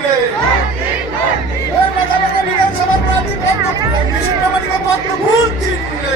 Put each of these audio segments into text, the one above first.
চিনলে বিধানসভার প্রার্থী নিশীথ প্রামাণিক পদ্ম ফুল চিনলে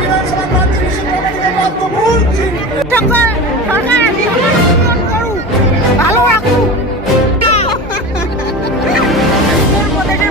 বিধানসভার প্রার্থী নিশীথ প্রামাণিক পদ্ম ফুল চিনলে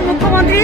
মুখ্যমন্ত্রী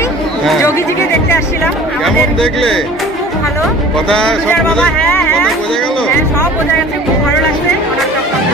যোগীজিকে দেখতে আসছিলাম। কেমন দেখলে? খুব ভালো কথা সব বাবা। হ্যাঁ কথা বোঝা গেল? হ্যাঁ সব বোঝা গেছে, খুব ভালো লাগছে ওনার সব কথা।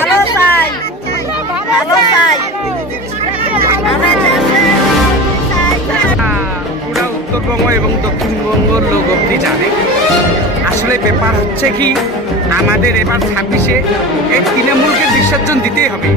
ভালো চাই, ভালো চাই। পুরা উত্তরবঙ্গ এবং দক্ষিণবঙ্গের লোক অব্দি জানে। আসলে ব্যাপার হচ্ছে কি, আমাদের এবার 26-এ এই তৃণমূলকে বিসর্জন দিতেই হবে,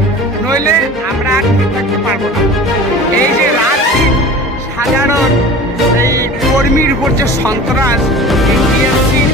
নইলে আমরা আর ঠিক থাকতে পারবো না। এই যে রাজনীতি সাধারণ এই কর্মীর উপর যে সন্ত্রাস এই টিএমসির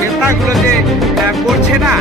নেতাগুলো যে করছে না,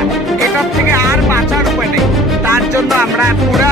এটার থেকে আর বাঁচার উপায় নেই। তার জন্য আমরা পুরা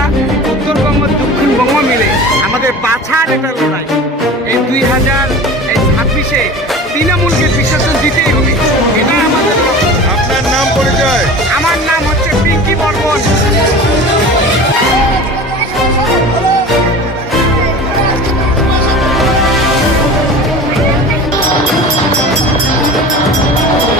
উত্তরবঙ্গ দক্ষিণবঙ্গ মিলে আমাদের বাঁচার এটা লড়াই। এই